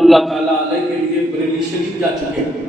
اللہ تعالیٰ علیہ کے لیے بریلی شریف جا چکے ہیں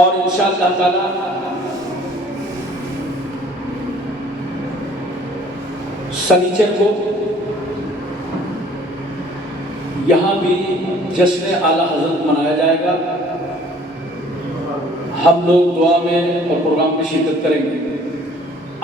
اور انشاءاللہ تعالیٰ سنیچر کو یہاں بھی جشن اعلیٰ حضرت منایا جائے گا. ہم لوگ دعا میں اور پروگرام میں شرکت کریں گے.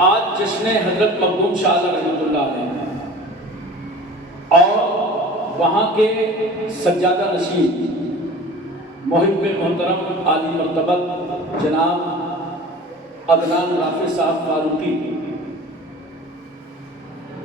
آج جشن حضرت مخدوم شاہ رحمۃ اللہ علیہ اور وہاں کے سجادہ نشین محب محترم عالی مرتبت جناب عدنان رافع صاحب فاروقی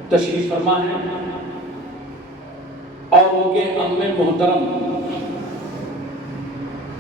تشریف فرما ہیں اور ان کے ام محترم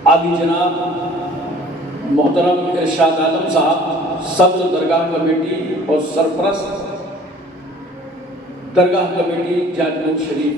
عالی جناب محترم ارشاد عالم صاحب صدر درگاہ کمیٹی اور سرپرست درگاہ کمیٹی جاجمون شریف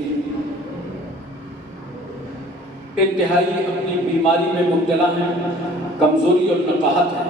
انتہائی اپنی بیماری میں مبتلا ہیں، کمزوری اور نقاہت ہے.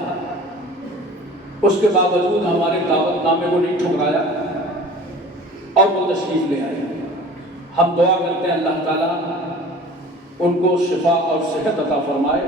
اس کے باوجود ہمارے دعوت نامے کو نہیں ٹھکرایا اور وہ تشریف لے آئے. ہم دعا کرتے ہیں اللہ تعالیٰ ان کو شفا اور صحت عطا فرمائے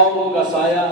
اور ان کا سایہ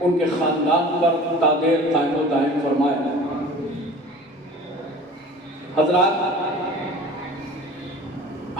ان کے خاندان پر تا دیر قائم و دائم فرمائے. حضرات،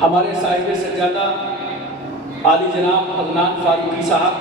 ہمارے صاحب سجادہ عالی جناب عدنان فاروقی صاحب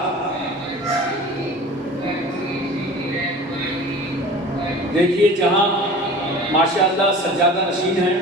دیکھیے جہاں ماشاءاللہ سجادہ نشین ہیں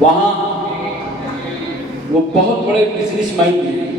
وہاں وہ بہت بڑے بزنس مین ہیں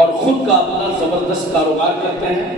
اور خود کا اپنا زبردست کاروبار کرتے ہیں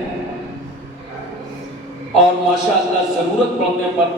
اور ماشاءاللہ ضرورت پڑنے پر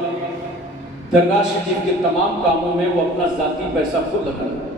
درگاہ شریف کے تمام کاموں میں وہ اپنا ذاتی پیسہ خود لگا رہے ہیں.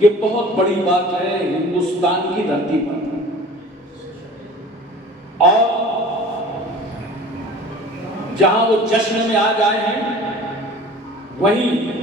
یہ بہت بڑی بات ہے ہندوستان کی دھرتی پر. اور جہاں وہ جشن میں آج آئے ہیں وہیں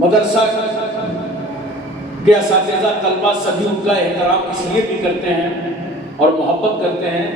مدرسہ کے اساتذہ طلبہ سبھی ان کا احترام اس لیے بھی کرتے ہیں اور محبت کرتے ہیں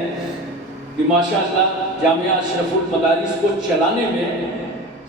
کہ ماشاءاللہ جامعہ اشرف المدارس کو چلانے میں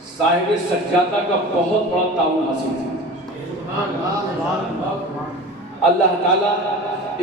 صاحب سجادہ کا بہت بڑا تعاون حاصل ہے. اللہ تعالیٰ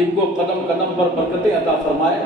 ان کو قدم قدم پر برکتیں عطا فرمائے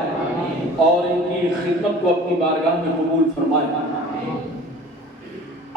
اور ان کی خدمت کو اپنی بارگاہ میں قبول فرمائے.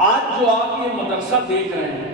آج جو آپ یہ مدرسہ دیکھ رہے ہیں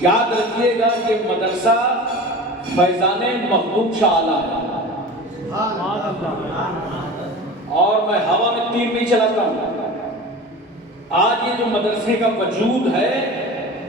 یاد رکھیے گا کہ مدرسہ فیضان مخدوم شاہ اعلیٰ ہے اور میں ہوا میں تیر نہیں چلاتا ہوں. آج یہ جو مدرسے کا وجود ہے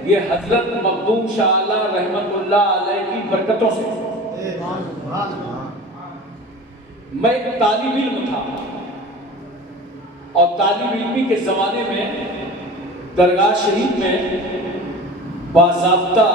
یہ حضرت مخدوم شاہ اعلیٰ رحمت اللہ علیہ کی برکتوں سے. میں ایک طالب علم تھا اور طالب علمی کے زمانے میں درگاہ شریف میں باضابطہ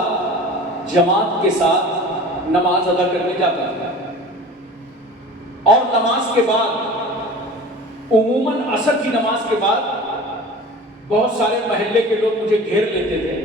جماعت کے ساتھ نماز ادا کرنے جاتا تھا اور نماز کے بعد عموماً عصر کی نماز کے بعد بہت سارے محلے کے لوگ مجھے گھیر لیتے تھے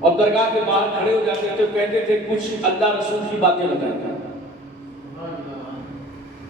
اور درگاہ کے باہر کھڑے ہو جاتے تھے، کہتے تھے کچھ اللہ رسول کی باتیں بتائیں.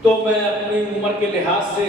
تو میں اپنی عمر کے لحاظ سے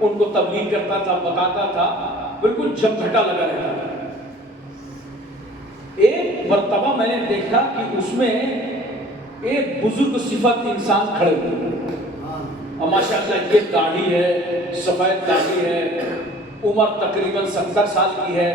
ان کو تبلیغ کرتا تھا، بتاتا تھا، بالکل جھمگھٹا لگا رہتا تھا. ایک مرتبہ میں نے دیکھا کہ اس میں ایک بزرگ صفت انسان کھڑے ہوئے اور ماشاءاللہ یہ داڑھی ہے، سفید داڑھی ہے، عمر تقریباً 70 سال کی ہے.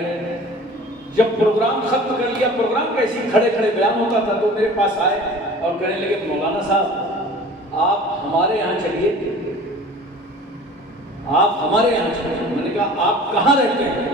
جب پروگرام ختم کر لیا، پروگرام کیسی کھڑے کھڑے بیان ہوتا تھا، تو میرے پاس آئے اور کہنے لگے مولانا صاحب آپ ہمارے یہاں چلیے، آپ ہمارے یہاں چلیے. میں نے کہا آپ کہاں رہتے ہیں؟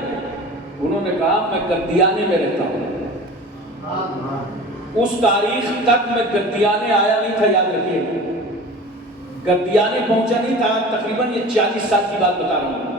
انہوں نے کہا میں گدیانے میں رہتا ہوں. اس تاریخ تک میں گدیانے آیا نہیں تھا، یاد رکھیے گدیانے پہنچا نہیں تھا. تقریباً یہ 40 سال کی بات بتا رہا ہوں.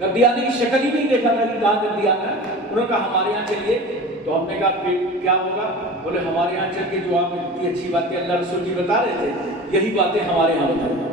گدیانے کی شکل ہی نہیں دیکھا تھا کہ کہاں گدیانا ہے. انہوں نے کہا ہمارے یہاں چلیے. تو ہم نے کہا پھر کیا ہوگا؟ بولے ہمارے یہاں چل کے جو آپ اتنی اچھی باتیں اللہ رسول جی بتا رہے تھے یہی باتیں ہمارے یہاں بتائیں.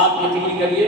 آپ یقین کریے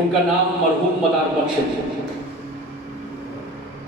ان کا نام مرحوم مدار بخش ہے.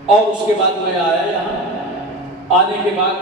اور اس کے بعد میں آیا یہاں. آنے کے بعد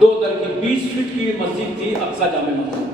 2 در کی 20 فٹ کی مسجد تھی، اقصی جامع مسجد.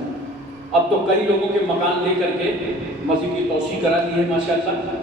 اب تو کئی لوگوں کے مکان لے کر کے مسجد کی توسیع کرا دی ہے ماشاءاللہ.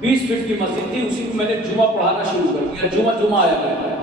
20 فٹ کی مسجد تھی, اسی کو میں نے جمعہ پڑھانا شروع کر دیا. جمعہ آیا کرتا ہے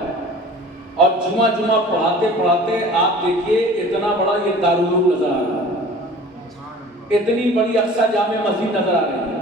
اور جمعہ پڑھاتے پڑھاتے آپ دیکھیے اتنا بڑا یہ دارالعلوم نظر آ رہا ہے, اتنی بڑی اقصی جامع مسجد نظر آ رہی ہے,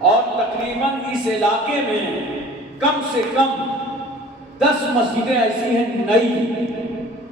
اور تقریباً اس علاقے میں کم سے کم 10 مسجدیں ایسی ہیں نئی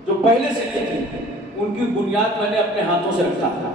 جو پہلے سے نہیں تھیں, ان کی بنیاد میں نے اپنے ہاتھوں سے رکھا ہے,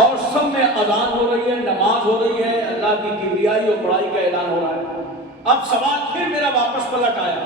اور سب میں اذان ہو رہی ہے, نماز ہو رہی ہے, اللہ کی کبریائی اور بڑائی کا اعلان ہو رہا ہے. اب سوال پھر میرا واپس پلٹ آیا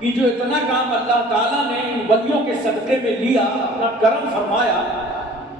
کہ جو اتنا کام اللہ تعالیٰ نے ان ولیوں کے صدقے میں لیا, اپنا کرم فرمایا,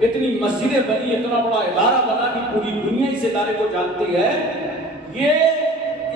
اتنی مسجدیں بنی, اتنا بڑا ادارہ بنا کہ پوری دنیا اس ادارے کو جانتی ہے, یہ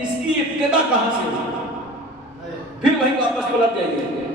اس کی ابتدا کہاں سے ہوئی؟ پھر وہی واپس پلٹ جائیے,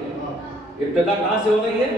ابتدا کہاں سے ہو رہی ہے؟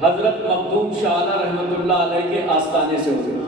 حضرت مخدوم شاہ اعلی رحمۃ اللہ علیہ کے آستانے سے ہو رہی ہے.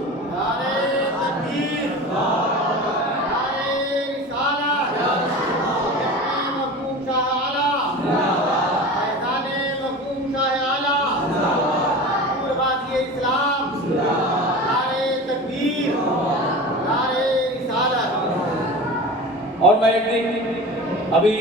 اور میں ایک دن ابھی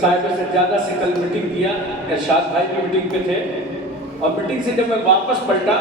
صاحب سجادہ سے کل میٹنگ کیا, ارشاد بھائی کی میٹنگ پہ تھے, اور میٹنگ سے جب میں واپس پلٹا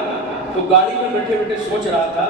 تو گاڑی میں بیٹھے بیٹھے سوچ رہا تھا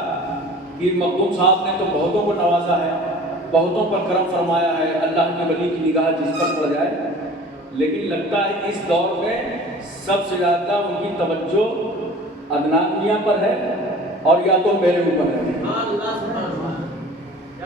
کہ مخدوم صاحب نے تو بہتوں کو نوازا ہے, بہتوں پر کرم فرمایا ہے, اللہ کے ولی کی نگاہ جس پر پڑ جائے, لیکن لگتا ہے اس دور میں سب سے زیادہ ان کی توجہ عدنان میاں پر ہے اور یا تو میرے اوپر ہے.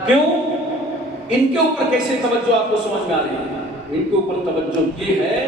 کیوں؟ ان کے اوپر کیسے توجہ آپ کو سمجھ میں آ رہی ہے؟ ان کے اوپر توجہ یہ ہے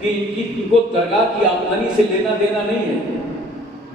کہ ان کو درگاہ کی آمدنی سے لینا دینا نہیں ہے.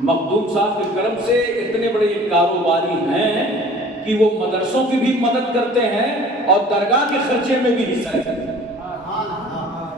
مخدوم صاحب کے کرم سے اتنے بڑے کاروباری ہیں کہ وہ مدرسوں کی بھی مدد کرتے ہیں اور درگاہ کے خرچے میں بھی حصہ لیتے ہیں.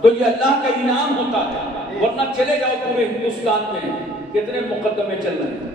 تو یہ اللہ کا انعام ہوتا ہے, ورنہ چلے جاؤ پورے ہندوستان میں کتنے مقدمے چل رہے ہیں.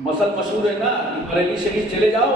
مسئلہ مشہور ہے نا, بریلی شریف چلے جاؤ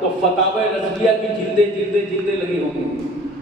تو فتاوی رضویہ کی جلدیں لگی ہوں گی,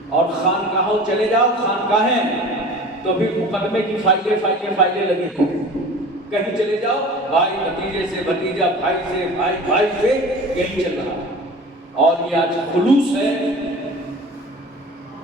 اور خانقاہوں چلے جاؤ, خانقاہیں تو پھر مقدمے کی فائلیں لگی ہوں گی. کہیں چلے جاؤ بھائی بھتیجے سے بھتیجا, بھائی سے بھائی سے, یہی چل رہا ہے. اور یہ آج خلوص ہے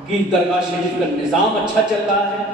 کہ درگاہ شریف کا نظام اچھا چل رہا ہے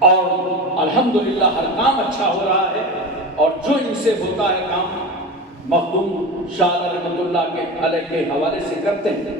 اور الحمدللہ ہر کام اچھا ہو رہا ہے, اور جو ان سے ہوتا ہے کام مخدوم شاہ رحمۃ اللہ علیہ کے حوالے سے کرتے ہیں.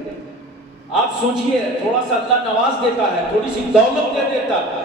آپ سوچئے تھوڑا سا اللہ نواز دیتا ہے, تھوڑی سی دولت دے دیتا ہے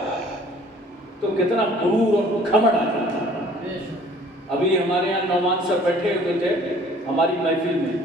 تو کتنا غرور اور گھمنڈ آ جاتا ہے. ابھی ہمارے یہاں نعمان سر بیٹھے ہوئے تھے ہماری محفل میں,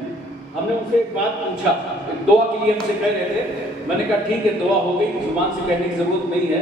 ہم نے ان سے ایک بات پوچھا, دعا کے لیے ہم سے کہہ رہے تھے. میں نے کہا ٹھیک ہے دعا ہو گئی, زبان سے کہنے کی ضرورت نہیں ہے,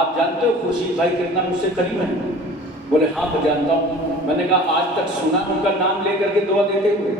آپ جانتے ہو خورشید بھائی کتنا مجھ سے قریب ہیں؟ بولے ہاں میں جانتا ہوں. میں نے کہا آج تک سنا ان کا نام لے کر کے دعا دیتے ہوئے؟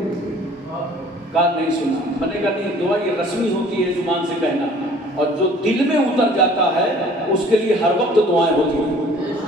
کہا نہیں سنا. میں نے کہا نہیں, دعا یہ رسمی ہوتی ہے زبان سے کہنا, اور جو دل میں اتر جاتا ہے اس کے لیے ہر وقت دعائیں ہوتی ہیں,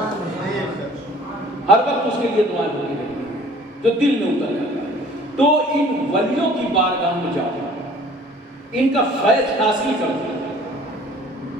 ہر وقت اس کے لیے دعائیں ہوتی ہیں جو دل میں اتر جاتا ہے. تو ان ولیوں کی بارگاہ میں جاؤ, ان کا فیض حاصل کرو.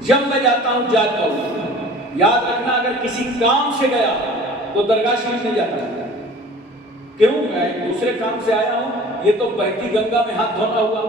جب میں جاتا ہوں جاتا ہوں, یاد رکھنا اگر کسی کام سے گیا تو درگاہ شریف نہیں جاتا. کیوں؟ میں ایک دوسرے کام سے آیا ہوں, یہ تو بہتی گنگا میں ہاتھ دھونا ہوا.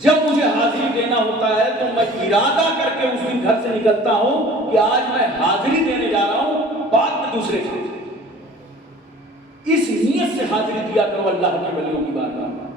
جب مجھے حاضری دینا ہوتا ہے تو میں ارادہ کر کے اس دن گھر سے نکلتا ہوں کہ آج میں حاضری دینے جا رہا ہوں, بعد میں دوسرے سے. اس نیت سے حاضری دیا کرو اللہ کے ولیوں کی بارگاہ میں.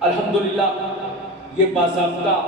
الحمدللہ یہ باضابطہ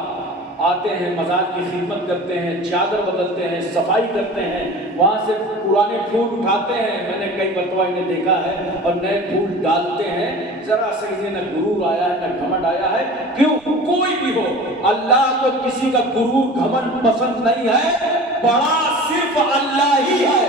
آتے ہیں, مزار کی خدمت کرتے ہیں, چادر بدلتے ہیں, صفائی کرتے ہیں, وہاں سے پرانے پھول اٹھاتے ہیں. میں نے کئی مرتبہ انہیں دیکھا ہے, اور نئے پھول ڈالتے ہیں. ذرا سے انہیں نہ غرور آیا ہے نہ گھمنڈ آیا ہے. کیوں؟ کوئی بھی ہو, اللہ کو کسی کا غرور گھمنڈ پسند نہیں ہے. بڑا صرف اللہ ہی ہے,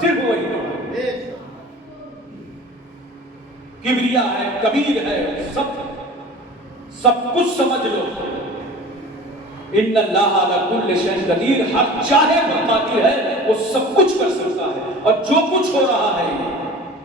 صرف وہی ہے. کبریا ہے, کبیر ہے, سب کچھ سمجھ لو. ان اللہ علی کل شیء قدیر, ہر چاہے پر قادر ہے, وہ سب کچھ کر سکتا ہے. اور جو کچھ ہو رہا ہے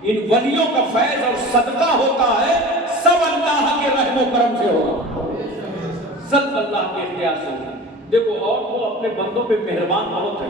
ان ولیوں کا فیض اور صدقہ ہوتا ہے, سب اللہ کے رحم و کرم سے ہوگا, سب اللہ کے اختیار سے. دیکھو اور وہ اپنے بندوں پہ مہربان بہت ہے.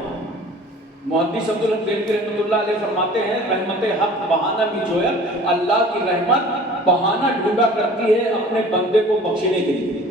محدث عبدالحق دہلوی رحمۃ اللہ علیہ فرماتے ہیں رحمت حق بہانہ میچویا، اللہ کی رحمت بہانہ ڈھونڈا کرتی ہے اپنے بندے کو بخشنے کے لیے۔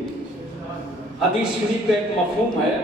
حدیث شریف کا ایک مفہوم ہے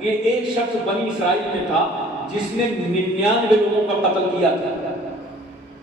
کہ ایک شخص بنی اسرائیل میں تھا جس نے 99 لوگوں کا قتل کیا تھا،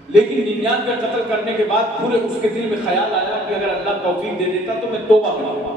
لیکن 99 قتل کرنے کے بعد پورے اس کے دل میں خیال آیا کہ اگر اللہ توفیق دے دیتا تو میں توبہ کروں۔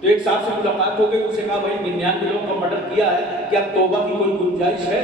تو ایک صاحب سے ملاقات ہو گئی، اسے کہا بھائی 99 لوگوں کا مرڈر کیا ہے، کیا توبہ کی کوئی گنجائش ہے؟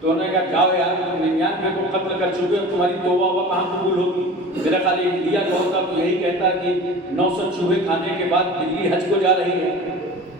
تو انہوں نے کہا جاؤ یار، تم 99 کو قتل کر چکے ہو، تمہاری توبہ ہوا کہاں قبول ہوگی؟ میرا خیال انڈیا کا ہوتا تو یہی کہتا کہ 900 چوہے کھانے کے بعد دلی حج کو جا رہی ہے۔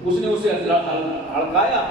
اس نے اسے ہڑکایا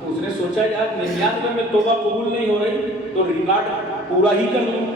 تو اس نے سوچا یار 99 میں توبہ قبول نہیں ہو رہی تو ریکارڈ پورا ہی کر لوں۔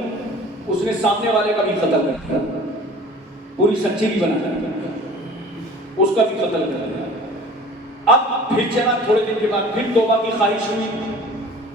اس نے سامنے والے کا بھی قتل کر دیا، پوری سچی بھی بنا کر اس کا بھی قتل کر دیا۔ اب پھر چلا، تھوڑے دن کے بعد پھر توبہ کی خواہش ہوئی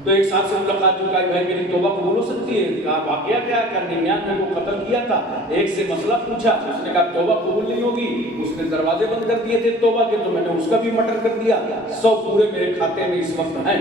تو ایک صاحب سے ملاقات ہوئی، کہا بھائی میری توبہ قبول ہو سکتی ہے؟ کہا واقعہ کیا ہے؟ 99 کو قتل کیا تھا، ایک سے مسئلہ پوچھا، اس نے کہا توبہ قبول نہیں ہوگی، اس نے دروازے بند کر دیے تھے توبہ کے، تو میں نے اس کا بھی مرڈر کر دیا، 100 پورے میرے کھاتے میں اس وقت ہیں،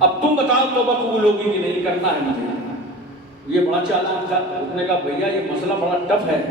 اب تم بتاؤ توبہ قبول ہوگی کہ نہیں؟ کرنا ہے مجھے۔ یہ بڑا چالاک تھا، اس نے کہا بھیا یہ مسئلہ بڑا ٹف ہے،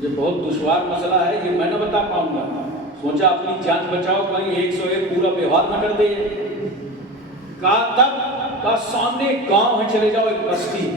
یہ بہت دشوار مسئلہ ہے، یہ میں نہ بتا پاؤں گا۔ سوچا اپنی جان بچاؤ، کہیں 101 پورا ویوہار نہ کر دے۔ کہا تب کا سامنے گاؤں ہے، چلے جاؤ ایک بستی،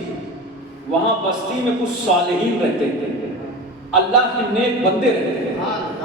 وہاں بستی میں کچھ صالحین رہتے ہیں، اللہ کے نیک بندے رہتے ہیں،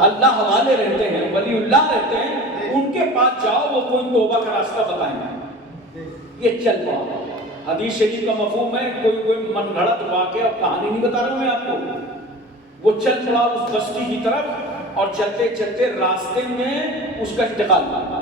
اللہ حوالے رہتے ہیں، ولی اللہ رہتے ہیں، ان کے پاس جاؤ، وہ کوئی توبہ کا راستہ بتائیں گے۔ یہ چل پاؤ۔ حدیث شریف کا مفہوم ہے کوئی من گھڑت واقعہ اور کہانی نہیں بتا رہا ہوں میں آپ کو۔ وہ چل پڑا اس بستی کی طرف اور چلتے چلتے راستے میں اس کا انتقال ہوا،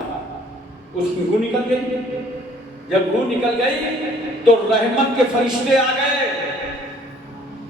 اس کی روح نکل گئی۔ جب روح نکل گئی تو رحمت کے فرشتے آ گئے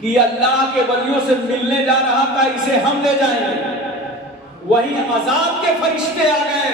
کہ اللہ کے ولیوں سے ملنے جا رہا تھا، اسے ہم لے جائیں گے۔ وہی عذاب کے فرشتے آ گئے،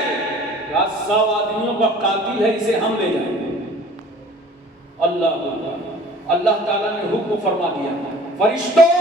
100 آدمیوں کا قاتل ہے، اسے ہم لے جائیں گے۔ اللہ تعالیٰ نے حکم فرما دیا، فرشتوں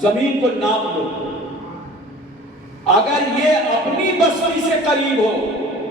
زمین کو ناپ لو، اگر یہ اپنی بستی سے قریب ہو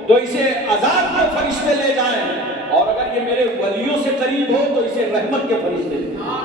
تو اسے عذاب کے فرشتے لے جائیں، اور اگر یہ میرے ولیوں سے قریب ہو تو اسے رحمت کے فرشتے لے جائیں۔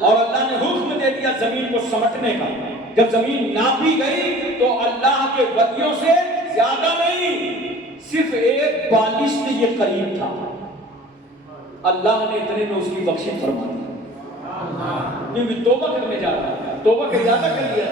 اور اللہ نے حکم دے دیا زمین کو سمٹنے کا۔ جب زمین ناپی گئی تو اللہ کے ولیوں سے زیادہ نہیں، صرف ایک بالشت یہ قریب تھا، اللہ نے اتنے میں اس کی بخشش فرما دی، کیونکہ توبہ کرنے جا رہا تھا، توبہ کا ارادہ کر لیا،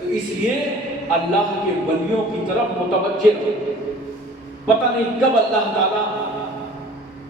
تو اس لیے اللہ کے ولیوں کی طرف متوجہ رہو۔ پتہ نہیں کب اللہ تعالیٰ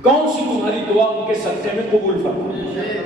کون سی تمہاری دعا ان کے صدقے میں قبول فرمائے۔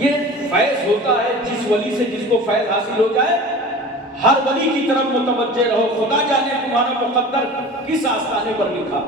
یہ فیض ہوتا ہے جس ولی سے جس کو فیض حاصل ہو جائے، ہر ولی کی طرف متوجہ رہو، خدا جانے تمہارا مقدر کس آستانے پر لکھا۔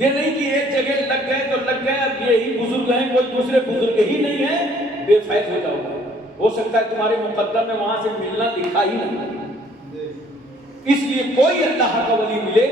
یہ نہیں کہ ایک جگہ لگ گئے تو لگ گئے، اب یہی بزرگ ہیں، کوئی دوسرے بزرگ ہی نہیں ہے، بے فیض ہو جاؤ گے۔ ہو سکتا ہے تمہارے مقدر میں وہاں سے ملنا لکھا ہی نہیں۔ اس لیے کوئی اللہ کا ولی ملے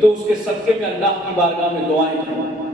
تو اس کے صدقے میں اللہ کی بارگاہ میں دعائیں کریں،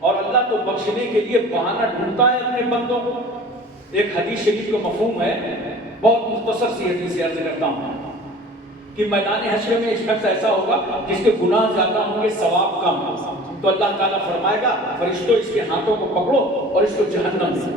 اور اللہ تو بخشنے کے لیے بہانہ ڈھونڈتا ہے اپنے بندوں کو۔ ایک حدیث شریف کا مفہوم ہے، بہت مختصر سی حدیث عرض کرتا ہوں کہ میدان حشر میں ایک شخص ایسا ہوگا جس کے گناہ زیادہ ہوں گے، ثواب کم، تو اللہ تعالیٰ فرمائے گا فرشتوں اس کے ہاتھوں کو پکڑو اور اس کو جہنم دے۔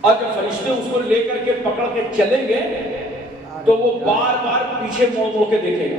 اور جب فرشتے اس کو لے کر کے پکڑ کے چلیں گے تو وہ بار بار پیچھے موڑ موڑ کے دیکھے گا۔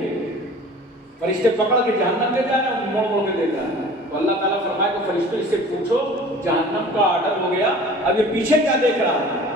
فرشتے پکڑ کے جہنم لے جا رہے ہیں، موڑ موڑ کے دیکھ رہا ہے، تو اللہ تعالیٰ فرمائے گا فرشتوں اس سے پوچھو جہنم کا آرڈر ہو گیا، اب یہ پیچھے کیا دیکھ رہا ہے؟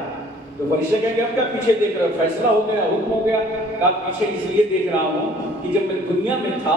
تو فرشتے کہیں گے اب کیا پیچھے دیکھ رہے ہو؟ فیصلہ ہو گیا، حکم ہو گیا۔ کہا پیچھے اس لیے دیکھ رہا ہوں کہ جب میں دنیا میں تھا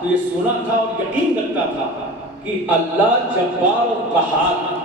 تو یہ سنا تھا اور یقین رکھتا تھا کہ اللہ جبار اور قہار،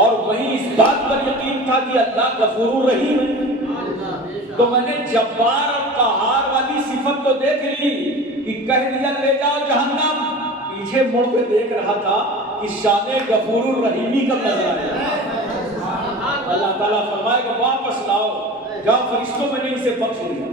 اور وہیں اس بات پر یقین تھا کہ اللہ غفور الرحیم ہے۔ تو میں نے جبار اور قہار والی صفت تو دیکھ لی کہ کہہ دیا لے جاؤ جہنم، پیچھے مڑ کے دیکھ رہا تھا کہ شان غفور الرحیمی کا نظر آیا۔ اللہ تعالیٰ فرمائے گا واپس لاؤ، جاؤ فرشتوں میں نے اسے بخش لیا۔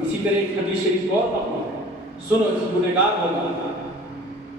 اسی طرح ایک حدیث شریف کو اور سنو، گنہگار ہوگا،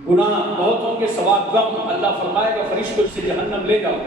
گناہ بہت ہوں گے، ثواب کم، اللہ فرمائے گا فرشتوں سے جہنم لے جاؤ،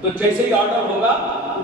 تو جیسے ہی آرڈر ہوگا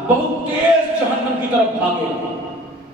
بہت تیز جہنم کی طرف بھاگے گا۔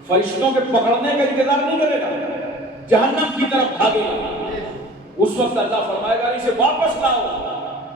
فرشتوں کے پکڑنے کا انتظار نہیں کرے گا، جہنم کی طرف بھاگے گا۔ اس وقت اللہ فرمائے گا اسے واپس لاؤ۔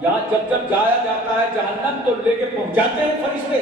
یہاں جب جب جایا جاتا ہے جہنم تو لے کے پہنچاتے ہیں فرشتے،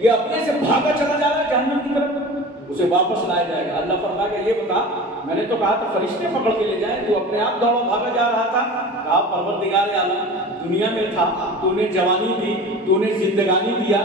یہ اپنے سے بھاگا چلا جا رہا ہے جہنم کی طرف، اسے واپس لایا جائے گا۔ اللہ فرمائے گا یہ بتا، میں نے تو کہا تھا فرشتے پکڑ کے لے جائیں، تو اپنے آپ دوڑا بھاگا جا رہا تھا۔ کہا پروردگار عالم، دنیا میں تھا، تو نے جوانی دی، تو نے زندگانی دیا،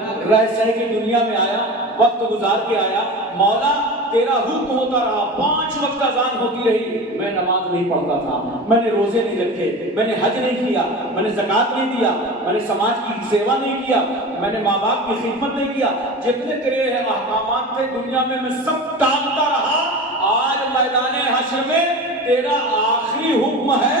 رہ سہ کے دنیا میں آیا، وقت گزار کے آیا، مولا تیرا حکم ہوتا رہا، 5 وقت اذان ہوتی رہی، میں نماز نہیں پڑھتا تھا، میں نے روزے نہیں رکھے، میں نے حج نہیں کیا، میں نے زکوٰۃ نہیں دیا، میں نے سماج کی سیوا نہیں کیا، میں نے ماں باپ کی خدمت نہیں کیا، جتنے تیرے احکامات تھے دنیا میں میں سب ٹالتا رہا۔ آج میدان حشر میں تیرا آخری حکم ہے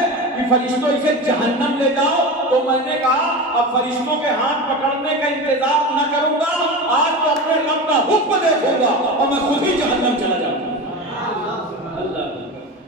کہ فرشتوں اسے جہنم لے جاؤ، تو میں نے کہا اب فرشتوں کے ہاتھ پکڑنے کا انتظار نہ کروں گا، آج تو اپنے رب کا حکم دیکھوں گا اور میں خود ہی جہنم چلا جاؤں گا۔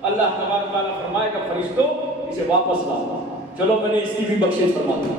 اللہ تبارک و تعالیٰ فرمائے گا فرشتوں اسے واپس لاؤ، چلو میں نے اس کی بھی بخشش فرما دی۔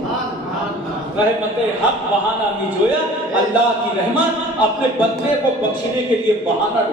رحمت حق بہانہ نہیں جویا، اللہ کی رحمت اپنے بندے کو بخشنے کے لیے بہانہ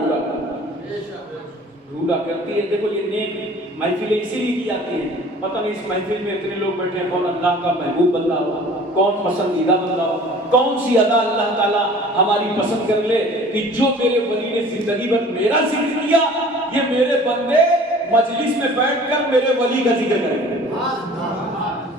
ڈھونڈا کرتی ہے۔ دیکھو یہ نیک محفلیں اسی لیے کی جاتی ہیں، پتہ نہیں اس محفل میں اتنے لوگ بیٹھے ہیں، کون اللہ کا محبوب بندہ ہوا، کون پسندیدہ بندہ ہوا، کون سی ادا اللہ تعالیٰ ہماری پسند کر لے کہ جو میرے ولی نے زندگی بھر میرا ذکر کیا، یہ میرے بندے مجلس میں بیٹھ کر میرے ولی کا ذکر کریں۔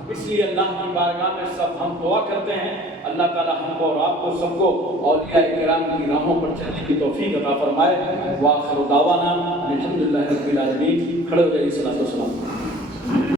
اس لیے اللہ کی بارگاہ میں سب ہم دعا کرتے ہیں، اللہ تعالیٰ ہم کو اور آپ کو سب کو اولیاء کرام کی راہوں پر چلنے کی توفیق عطا فرمائے۔ وآخر دعوانا الحمدللہ رب العالمین۔ کھڑے ہو جائیے، صلاۃ و سلام۔